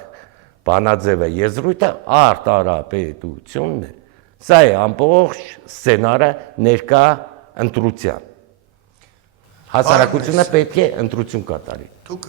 բանաձևը եզրույթը արտարապետությունն է։ Սա է ամբողջ սցենարը ներկա ընտրության։ Հասարակությունը պետք է ընտրություն կատարի։ Դուք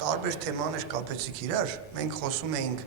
տարբեր թեմաներ կապեցիք իրար, մենք խոսում էինք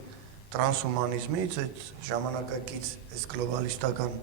տրանսհումանիզմից, այդ ժամանակակից այս գլոբալիստական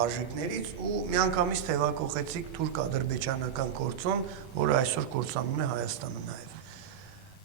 արժեքներից ու միանգամից թևակողեցիք թուրք-ադրբեջանական գործոն, որը այսօր կործանում է Հայաստանը նաև։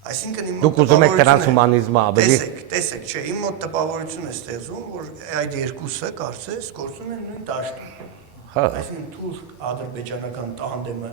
Այսինքն իմ Դուք ուզում եք տրանսհումանիզմը ավելի տեսեք, չէ, իմ մոտ տպավորություն է ստեղծում, որ այդ երկուսը կարծես գործում են նույն դաշտում։ Հա։ Այսինքն թուրք-ադրբեջանական տանդեմը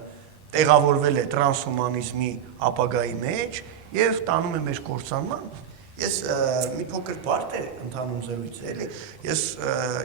տեղավորվել է տրանսհումանիզմի ապագայի մեջ եւ տանում է մեր կործանման։ Ես մի փոքր բարդ է ընդհանուր զրույց էլի։ Ես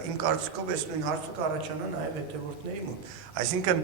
իմ կարծիքով այս նույն հարցը կառաջանա նաև հետևորդների մոտ։ Այսինքն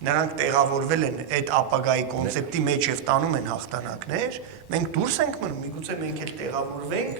նրանք տեղավորվել են այդ ապագայի կոնցեպտի մեջ եւ տանում են հաղթանակներ, մենք դուրս ենք մնում, միգուցե մենք էլ տեղավորվենք,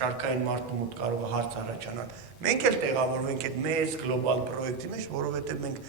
շարքային մարդու մոտ կարող է հարց առաջանալ։ Մենք էլ տեղավորվենք այդ մեծ գլոբալ պրոյեկտի մեջ, որովհետեւ մենք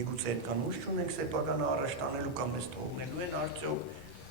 միգուցե այդքան ուժ չունենք սեփականը առաջ տանելու կամ մեզ թողնելու են արդյոք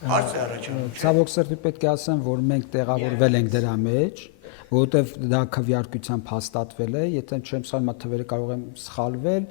հարց է առաջանում։ Ցավոք սրտի պետք է ասեմ, որ մենք տեղավորվել ենք դրա մեջ, որովհետև դա քվեարկությամբ հաստատվել է, եթե չեմ սխալվում, թվերը կարող եմ սխալվել,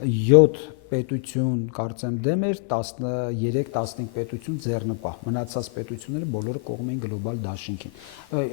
7 պետություն կարծեմ դեմ էր, 13-15 պետություն ձեռնպահ։ Մնացած պետությունները բոլորը կողմ էին գլոբալ դաշինքին։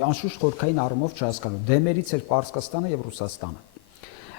Անշուշտ խորքային առումով չհասկանում։ Դեմերից էր Պարսկաստանը եւ Ռուսաստանը։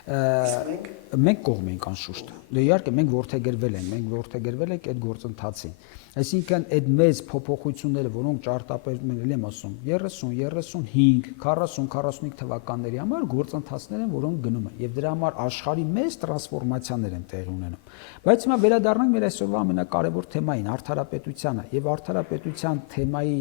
Մենք կողմ ենք անշուշտ։ Դե իհարկե մենք ворթեգրվել ենք այդ գործընթացին։ Այսինքն այդ մեծ փոփոխությունները, որոնք ճարտապետում են, եմ ասում, 30, 35, 40, 45 թվականների համար գործընթացներ են, որոնք գնում են եւ դրա համար աշխարհի մեծ տրանսֆորմացիաներ են տեղի ունենում։ Բայց հիմա վերադառնանք մեր այսօրվա ամենակարևոր թեմային՝ արդարապետությանը եւ արդարապետության թեմայի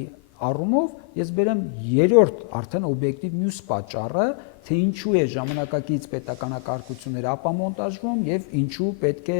առումով ես բերեմ երրորդ արդեն օբյեկտիվ մյուս պատճառը, թե ինչու է ժամանակակից պետականակարգությունները ապամոնտաժվում եւ ինչու պետք է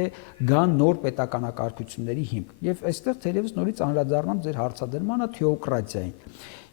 գան նոր պետականակարգությունների հիմք։ Եվ այստեղ թերևս նորից անդրադառնամ ձեր հարցադրմանը թեոկրատիային։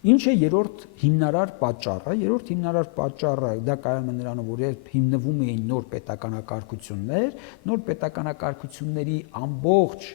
Ինչ է երրորդ հիմնարար պատճառը։ Երրորդ հիմնարար պատճառը դա կայանում է նրանով, որ հիմնվում էին նոր պետականակարգություններ, նոր պետականակարգությունների ամբողջ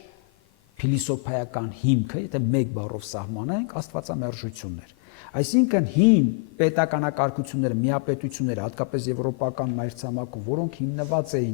փիլիսոփայական հիմքը, եթե մեկ բառով սահմանենք, աստվածամերժությունն էր։ Այսինքն հին պետականակարգությունները, միապետությունները, հատկապես եվրոպական մայրցամաքում, որոնք հիմնված էին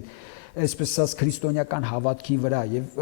այսպես ասած քրիստոնեական հավատքի վրա եւ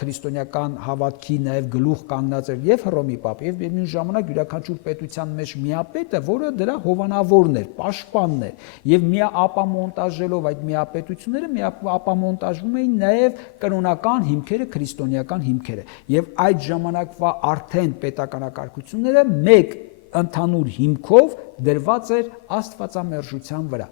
քրիստոնեական հավատքի նաեւ գլուխ կանգնած էր եւ Հռոմի Պապը եւ նույն ժամանակ յուրաքանչյուր պետության մեջ միապետը, որը դրա հովանավորն էր, պաշտպանն էր եւ ապամոնտաժելով այդ միապետությունները ապամոնտաժվում էին նաեւ կրոնական հիմքերը, քրիստոնեական հիմքերը եւ այդ ժամանակվա արդեն պետականակարգությունները մեկ ընդհանուր հիմքով դրված էր աստվածամերժության վրա։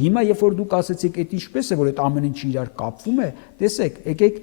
Հիմա երբ որ դուք ասեցիք, այդ ինչպես է, որ այդ ամեն ինչը իրար կապվում է, տեսեք, եկեք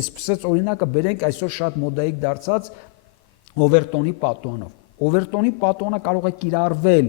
այսպես օրինակը բերենք այսօր շատ մոդայիկ դարձած Օվերտոնի պատուանով։ Օվերտոնի պատուանը կարող է կիրառվել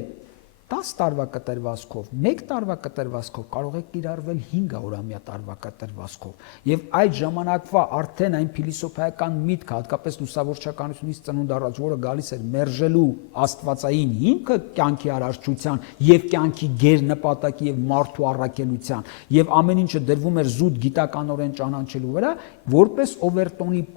10 տարվա կտրվածքով, 1 տարվա կտրվածքով, կարող է կիրառվել 500-ամյա տարվա կտրվածքով։ Եվ այդ ժամանակվա արդեն այն փիլիսոփայական միտքը, հատկապես լուսավորչականությունից ծնունդ առած, որը գալիս էր մերժելու աստվածային հիմքը կյանքի արարչության եւ կյանքի գերնպատակի եւ մարդու առաքելության, եւ ամեն ինչը դրվում էր զուտ գիտականորեն ճանաչելու վրա, որպես Օվերտոնի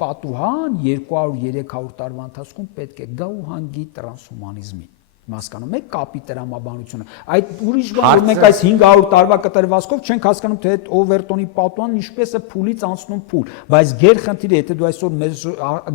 պատուհան 200-300 տարվա ընթացքում պետք է գա ու հանգի տրանսհումանիզմին։ Հասկանում եք կապի տրամաբանությունը։ Այդ ուրիշ բան, որ մենք այս 500 տարվա կտրվածքով չենք հասկանում, թե այդ Օվերտոնի պատուանն ինչպես է փուլից անցնում փուլ, բայց գերխնդիրը, եթե դու այսօր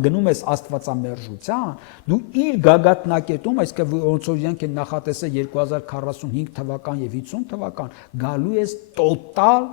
գնում ես աստվածամերժության, դու իր գագաթնակետում, այսինքն ոնց որ իրենք են նախատեսել 2045 թվական եւ 50 թվական, գալու ես տոտալ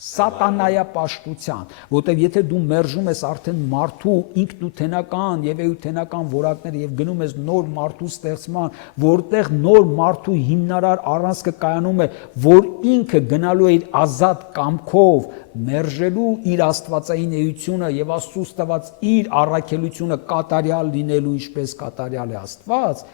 սատանայապաշտության, որտեղ եթե դու մերժում ես արդեն մարդու ինքնութենական եւ էութենական որակները եւ գնում ես նոր մարդու ստեղծման, որտեղ նոր մարդու հիմնարար առանցքը կայանում է, որ ինքը գնալու է իր ազատ կամքով մերժելու իր աստվածային էությունը եւ Աստծուց տված իր առաքելությունը կատարյալ լինելու, ինչպես կատարյալ է Աստված,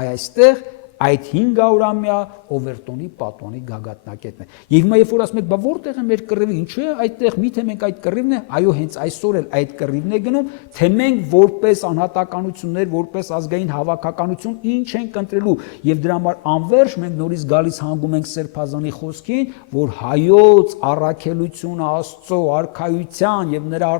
այստեղ այդ 500-ամյա Օվերտոնի պատուանի գագաթնակետն է։ Եվ հիմա երբ որ ասում եք, բա որտեղ է մեր կռիվը, ինչու է այդտեղ, միթե մենք այդ կռիվն է, այո, հենց այսօր էլ այդ կռիվն է գնում, թե մենք որպես անհատականություններ, որպես ազգային հավաքականություն ինչ ենք ընտրելու, եւ դրա համար անվերջ մենք նորից գալիս հանգում ենք Սերբազանի խոսքին, որ հայոց առաքելությունը Աստծո արքայության եւ նրա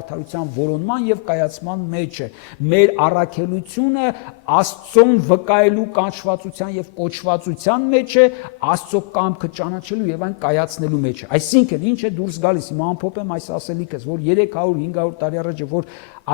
արդարության որոնման եւ կայացման մեջ է։ Մեր առաքելությունը Աստծուն վկայելու կանչվածության եւ կոչվածության մեջ է, Աստծո կամքը ճանաչելու եւ այն կայացնելու մեջ է։ Այսինքն ինչ է դուրս գալիս, հիմա ամփոփեմ այս ասելիքս, որ 300-500 տարի առաջ որ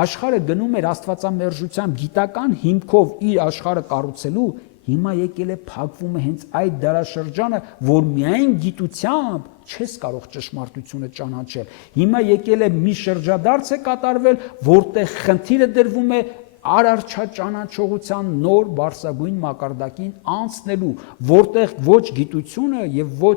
աշխարհը գնում էր աստվածամերժությամբ գիտական հիմքով իր աշխարհը կառուցելու, հիմա եկել է փակվում է հենց այդ դարաշրջանը, որ միայն գիտությամբ չես կարող ճշմարտությունը ճանաչել։ Հիմա եկել է մի շրջադարձ է կատարվել, որտեղ խնդիրը դրվում է արարչաճանաչողության նոր բարձրագույն մակարդակին անցնելու, որտեղ ոչ գիտությունը եւ ոչ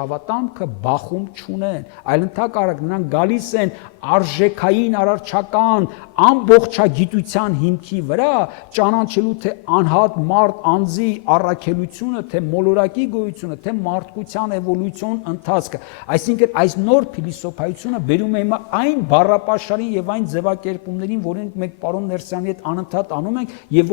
հավատամքը բախում չունեն, այլ ընդհակառակ նրանք գալիս են արժեքային արարչական ամբողջագիտության հիմքի վրա, ճանաչելու թե անհատ մարդ անձի առաքելությունը, թե մոլորակի գոյությունը, թե մարդկության էվոլյուցիոն ընթացքը։ Այսինքն այս նոր փիլիսոփայությունը բերում է հիմա այն բառապաշարին եւ այն ձևակերպումներին, որոնք մենք պարոն Ներսյանի հետ անընդհատ անում ենք եւ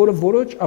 որը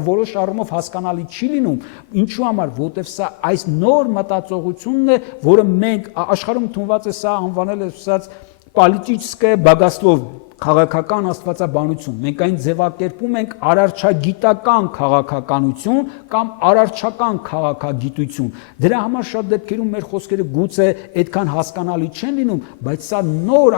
որոշ առումով հասկանալի չի լինում, ինչու համար, որտեվ սա այս նոր մտածողությունն է, որը մենք աշխարհում ընդունված է, սա անվանել է ասած պոլիտիկայ բագասլով քաղաքական աստվածաբանություն, մենք այն ձևակերպում ենք արարչագիտական քաղաքականություն կամ արարչական քաղաքագիտություն։ Դրա համար շատ դեպքերում մեր խոսքերը գուցե այդքան հասկանալի չեն լինում, բայց սա նոր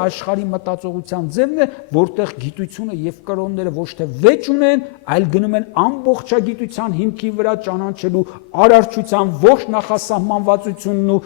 աշխարհի մտածողության ձևն է, որտեղ գիտությունը եւ կրոնները ոչ թե վեճ ունեն, այլ գնում են ամբողջագիտության հիմքի վրա ճանաչելու արարչության ողջ նախասահմանվածությունն ու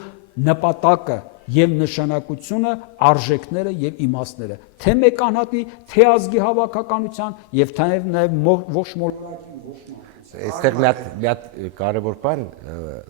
նպատակը եւ նշանակությունը, արժեքները եւ իմաստները, թե մեկ անհատի, թե ազգի հավաքականության եւ նաեւ ողջ մոլորակի ողջ մարդկության։ Այստեղ մի հատ կարևոր բան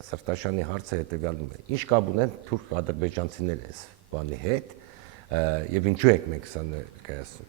Սրտաշյանի հարցը հետեւյալն է. ինչ կապ ունեն թուրք-ադրբեջանցիները այս բանի հետ եւ ինչու եք մենք սա ներկայացնում։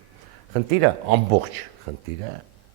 Խնդիրը, ամբողջ խնդիրը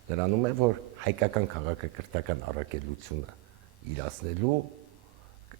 նրանում է, որ հայկական քաղաքակրթական առաքելությունը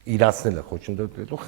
իրացնելը խոչընդոտելու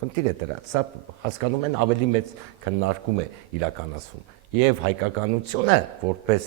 խնդիր է դրած։ Սա հասկանում են ավելի մեծ քննարկում է իրականացվում եւ հայկականությունը որպես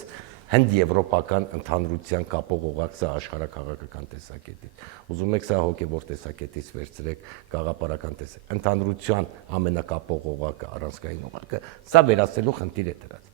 հնդ-եվրոպական ընդհանրության կապող օղակ սա աշխարհակաղակական տեսակետից։ Ուզում եք սա հոգեվոր տեսակետից վերցրեք գաղափարական տեսակ։ Ընդհանրության ամենակապող օղակը, առանցքային օղակը, սա վերացնելու խնդիր է դրած։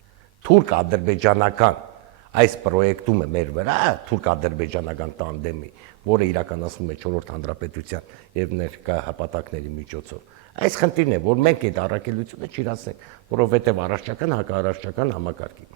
Թուրք-ադրբեջանական այս պրոյեկտումը մեր վրա, թուրք-ադրբեջանական տանդեմի, որը իրականացվում է 4-րդ հանրապետության եւ ներկա հապատակների միջոցով։ Այս խնդիրն է, որ մենք այդ առաքելությունը չիրացնենք, որովհետեւ առարչական հակառարչական համակարգի։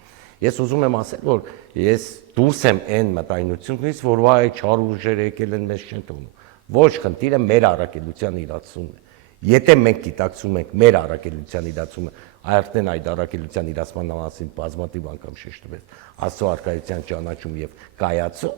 Ես ուզում եմ ասել, որ ես դուրս եմ այն մտայնությունից, որ վայ չար ուժերը եկել են մեզ չեն թողնում։ Ոչ, խնդիրը մեր առաքելության իրացումն է։ Եթե մենք գիտակցում ենք մեր առաքելության իրացումը, արդեն այդ առաքելության իրացման մասին բազմաթիվ անգամ շեշտվեց Աստծո առկայության ճանաչում եւ կայացում,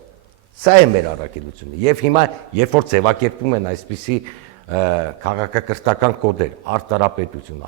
սա է մեր առաքելությունը։ Եվ հիմա, երբ որ ձևակերպում են այսպիսի քաղաքակրթական կոդեր, արտարապետություն,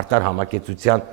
արտար համակեցության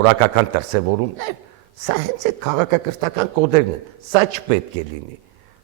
որակական դրսևորումներ, սա հենց այդ քաղաքակրթական կոդերն են։ Սա չպետք է լինի։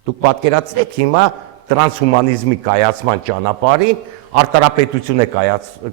Դուք պատկերացրեք հիմա տրանսհումանիզմի կայացման ճանապարհին արտարապետություն է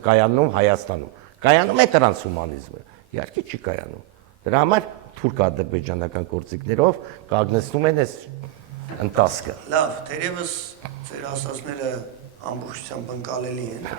կայանում Հայաստանում։ Կայանում է տրանսհումանիզմը։ Իհարկե չի կայանում։ Դրա համար թուրք-ադրբեջանական գործիքներով կանգնեցնում են այս ընթացքը։ Լավ, թերևս ձեր ասածները ամբողջությամբ ընկալելի են։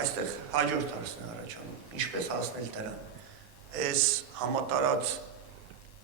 Այստեղ հաջորդ հարցն է առաջանում. ինչպես հասնել դրան։ Այս համատարած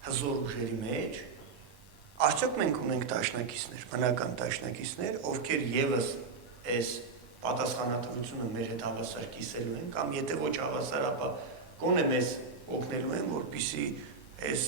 հզոր ուժերի մեջ արդյոք մենք ունենք դաշնակիցներ, բնական դաշնակիցներ, ովքեր եւս այս պատասխանատվությունը մեր հետ հավասար կիսելու են, կամ եթե ոչ հավասար, ապա գոնե մեզ օգնելու են, որպեսզի այս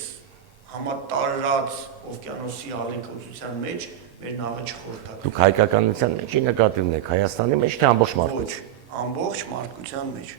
համատարած օվկիանոսի ալեկոծության մեջ մեր նավը չխորթակվի։ Դուք հայկականության մեջ նկատի ունեք Հայաստանի մեջ թե ամբողջ մարդկության։ Ամբողջ մարդկության մեջ,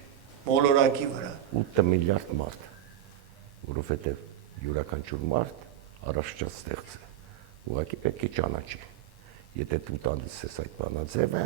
մոլորակի վրա։ 8 միլիարդ մարդ, որովհետև յուրաքանչյուր մարդ առաջնաձև է։ Ուղղակի պետք է ճանաչի։ Եթե դու տալիս ես այդ բանաձևը,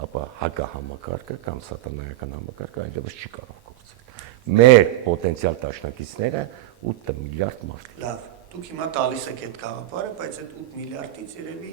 ապա հակահամակարգը կամ սատանայական համակարգը այլևս չի կարող գործել։ Մեր պոտենցիալ դաշնակիցները 8 միլիարդ մարդ։ Լավ, դուք հիմա տալիս եք այդ գաղափարը, բայց այդ 8 միլիարդից երևի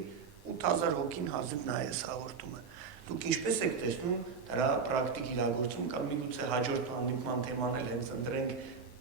8000 հոգին հազիվ նա է հաղորդումը։ Դուք ինչպես եք տեսնում դրա պրակտիկ իրագործում կամ միգուցե հաջորդ հանդիպման թեման էլ հենց ընտրենք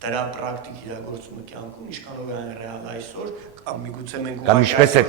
դրա պրակտիկ իրագործումը կյանքում, ինչքանով է այն ռեալ այսօր, կամ միգուցե մենք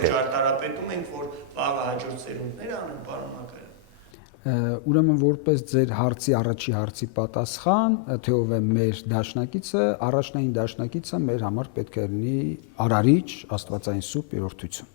ճարտարապետում ենք, որ վաղը հաջորդ սերունդները անեն, պարոն Մակարյան։ Ուրեմն որպես ձեր հարցի առաջի հարցի պատասխան, թե ով է մեր դաշնակիցը, առաջնային դաշնակիցը մեր համար պետք է լինի արարիչ, աստվածային սուրբ երրորդություն։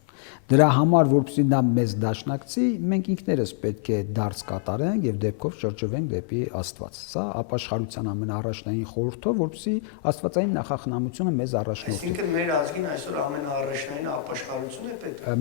Դրա համար, որպեսզի նա մեզ դաշնակցի, մենք ինքներս պետք է դարձ կատարենք եւ դեպքով շրջվենք դեպի Աստված։ Սա ապաշխարության ամենաառաջնային խորհուրդը, որպեսզի աստվածային նախախնամությունը մեզ առաջնորդի։ Այսինքն մեր ազգին այսօր ամենաառաջնային ապաշխարություն է պետք։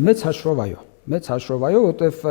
Մեծ հաշվով այո, որովհետև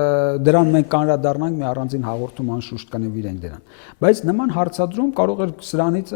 դրան մենք կանրադառնանք մի առանձին հաղորդում անշուշտ կնվիրենք դրան։ Բայց նման հարցադրում կարող է սրանից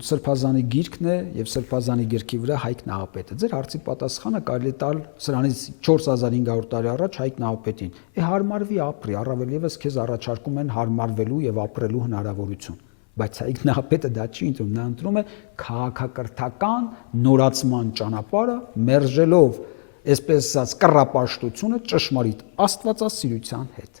Սրբազանի գիրքն է եւ Սրբազանի գրքի վրա Հայկ Նահապետը։ Ձեր հարցի պատասխանը կարելի է տալ սրանից 4500 տարի առաջ Հայկ Նահապետին։ Հարմարվի ապրի, առավել եւս քեզ առաջարկում են հարմարվելու եւ ապրելու հնարավորություն։ Բայց Հայկ Նահապետը դա չի ընտրում, նա ընտրում է քաղաքակրթական նորացման ճանապարհը, մերժելով այսպես ասած կռապաշտությունը ճշմարիտ աստվածասիրության հետ։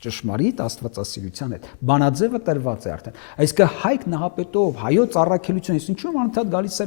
Ճշմարիտ աստվածասիրության հետ։ Բանաձևը տրված է արդեն։ Այսինքն Հայկ Նահապետով հայոց առաքելությունը, ինչու՞ անընդհատ գալիս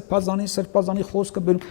Սրբազանի խոսքը բերում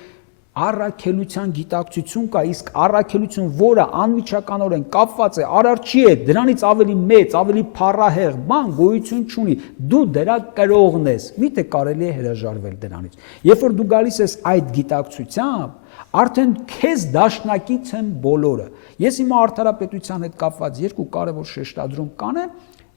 առաքելության գիտակցություն կա, իսկ առաքելություն, որը անմիջականորեն կապված է Արարչի հետ, դրանից ավելի մեծ, ավելի փառահեղ բան գոյություն չունի։ Դու դրա կրողն ես, միթե կարելի է հրաժարվել դրանից։ Երբ որ դու գալիս ես այդ գիտակցությամբ, արդեն քեզ դաշնակից են բոլորը։ Ես հիմա արդարապետության հետ կապված երկու կարևոր շեշտադրում կանեմ,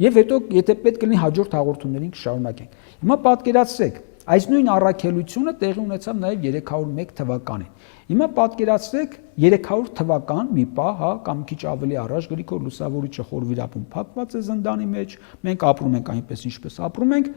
եւ հետո եթե պետք լինի հաջորդ հաղորդումներին կշարունակենք։ Հիմա պատկերացրեք, այս նույն առաքելությունը տեղի ունեցավ նաև 301 թվականին։ Հիմա պատկերացրեք 300 թվական մի պահ, կամ քիչ ավելի առաջ Գրիգոր Լուսավորիչը խորվիրապում փակված է զնդանի մեջ, մենք ապրում ենք այնպես ինչպես ապրում ենք,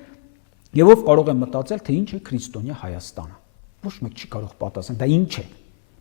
եւ ով կարող է մտածել, թե ինչ է քրիստոնյա Հայաստանը։ Ոչ մեկ չի կարող պատասխանել, դա ինչ է։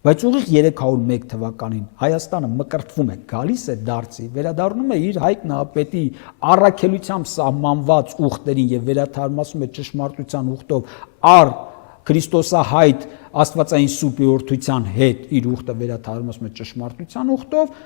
Բայց ուղիղ 301 թվականին Հայաստանը մկրտվում է, գալիս է դարձի, վերադառնում է իր Հայկ Նահապետի առաքելությամբ սահմանված ուխտերին եւ վերաթարմացում է ճշմարտության ուխտով առ Քրիստոսահայտ աստվածային սուպերորդության հետ իր ուխտը վերաթարմացում է ճշմարտության ուխտով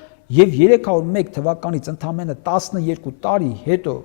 եւ 301 թվականից ընդամենը 12 տարի հետո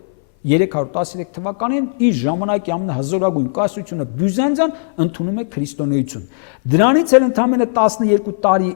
313 թվականին իր ժամանակի ամենահզորագույն կայսրությունը Բյուզանդիան ընդունում է քրիստոնեություն։ Դրանից էլ ընդամենը 12 տարի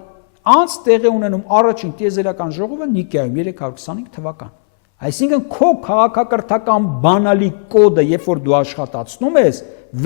անց տեղի ունենում առաջին տիեզերական ժողովը Նիկեայում 325 թվական։ Այսինքն քո քաղաքակրթական բանալի կոդը, երբ որ դու աշխատացնում ես,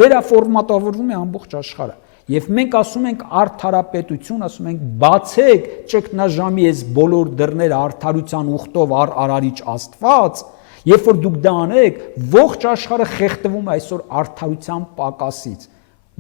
վերաֆորմատավորվում է ամբողջ աշխարհը։ Եվ մենք ասում ենք արդարապետություն, ասում ենք բացեք ճգնաժամի այս բոլոր դռները արդարության ուխտով առ Արարիչ Աստված։ Երբ որ դուք դա անեք, ողջ աշխարհը խեղդվում է այսօր արդարության պակասից։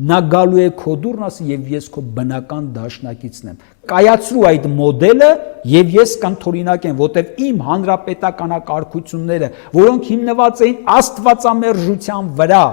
Նա գալու է քո դուրն ասի եւ ես քո բնական դաշնակիցն եմ։ Կայացրու այդ մոդելը եւ ես կանթորինակեմ, որտեւ իմ հանրապետականակարգությունները, որոնք հիմնված էին աստվածամերժության վրա,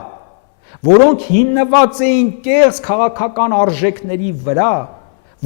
որոնք հիմնված էին կեղծ քաղաքական արժեքների վրա,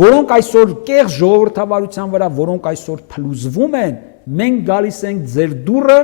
որոնք այսօր կեղծ ժողովրդավարության վրա, որոնք այսօր փլուզվում են, մենք գալիս ենք ձեր դուռը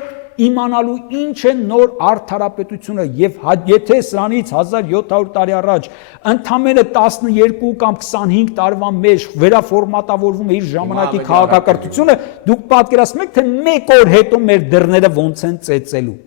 իմանալու ինչ է նոր արդարապետությունը եւ եթե սրանից 1700 տարի առաջ ընդամենը 12 կամ 25 տարվա մեջ վերաֆորմատավորվում է իր ժամանակի քաղաքակրթությունը, դուք պատկերացնում եք, թե մեկ օր հետո մեր դռները ոնց են ծեծելու։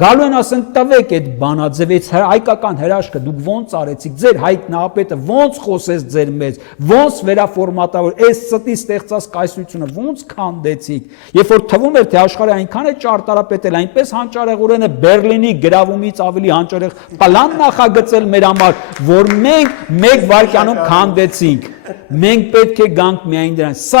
Գալու են ասեն տվեք այդ բանաձևից հայկական հրաշքը դուք ոնց արեցիք, ձեր Հայկ Նահապետը ոնց խոսեց ձեր մեծ, ոնց վերաֆորմատավոր, այս ստի ստեղծած կայսրությունը ոնց քանդեցիք, երբ որ թվում էր թե աշխարհը այնքան է ճարտարապետել, այնպես հանճարեղորեն է Բերլինի գրավումից ավելի հանճարեղ պլան նախագծել մեր համար, որ մենք մեկ վայրկյանում քանդեցինք։ Մենք պետք է գանք միայն դրան, սա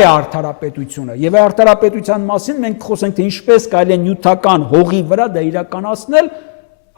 է արդարապետությունը, եւ արդարապետության մասին մենք խոսենք, թե ինչպես կարելի է նյութական հողի վրա դա իրականացնել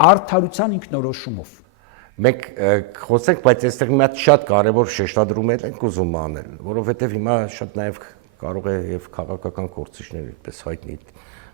արդարության ինքնորոշումով։ Մենք խոսենք, բայց այստեղ մի հատ շատ կարևոր շեշտադրումներ ենք ուզում անել, որովհետեւ հիմա շատ նաեւ կարող է եւ քաղաքական կորցիչներ այդպես հայտնի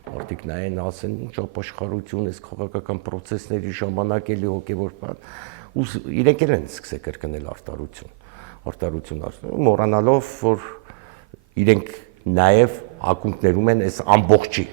մարդիկ նայեն, ասեն, ինչ ապաշխարություն է քաղաքական process-ների ժամանակ էլի հոգեվոր բան, ու իրենք են սկսել կրկնել արտարություն մոռանալով, որ իրենք նաև ակունքներում են այս ամբողջի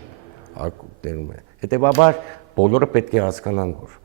ակունքներում են։ Հետևաբար բոլորը պետք է հասկանան, որ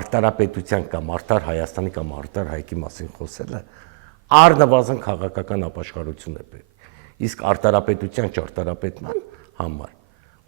արտարապետության կամ արդար Հայաստանի կամ արդար Հայկի մասին խոսելը առնվազն քաղաքական ապաշխարություն է պետք։ Իսկ արտարապետության ճարտարապետման համար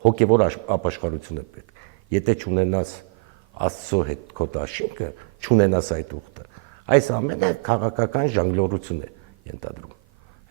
հոգևոր ապաշխարություն է պետք։ Եթե չունենաս Աստծո հետ քո դաշինքը, չունենաս այդ ուխտը, այս ամենը քաղաքական ժանգլորություն է ենթադրում։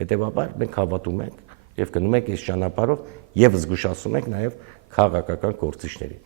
Հետևաբար մենք հավատում ենք եւ գնում ենք այս ճանապարհով եւ զգուշացում ենք նաեւ քաղաքական կորցիչներին,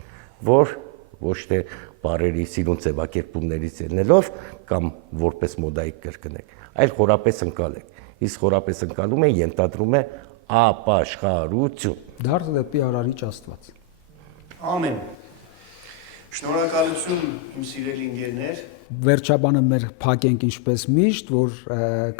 որ ոչ թե բարերի սիրուն ձևակերպումներից ելնելով կամ որպես մոդայիկ կրկնեք, այլ խորապես ընկալեք։ իսկ խորապես ընկալում է, ենթադրում է ապաշխարություն։ Դարձ դեպի արարիչ Աստված։ Ամեն։ Շնորհակալություն իմ սիրելի ընկերներ։ Վերջաբանը մեր փակենք ինչպես միշտ, որ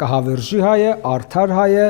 կհավերժի հայը, արդար հայը,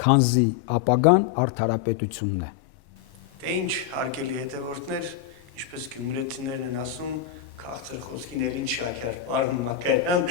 քանզի ապագան արդարապետությունն է։ Դե ինչ հարգելի հետևորդներ, ինչպես գյումրեցիներն են ասում, քաղցր խոսքին ինչ շաքար, պարոն Մակարյան,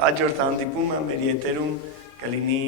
հաջորդ հանդիպումը մեր եթերում կլինի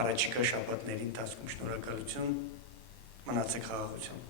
առաջիկա շաբաթների ընթացքում։ Շնորհակալություն, մնացեք խաղաղությամբ։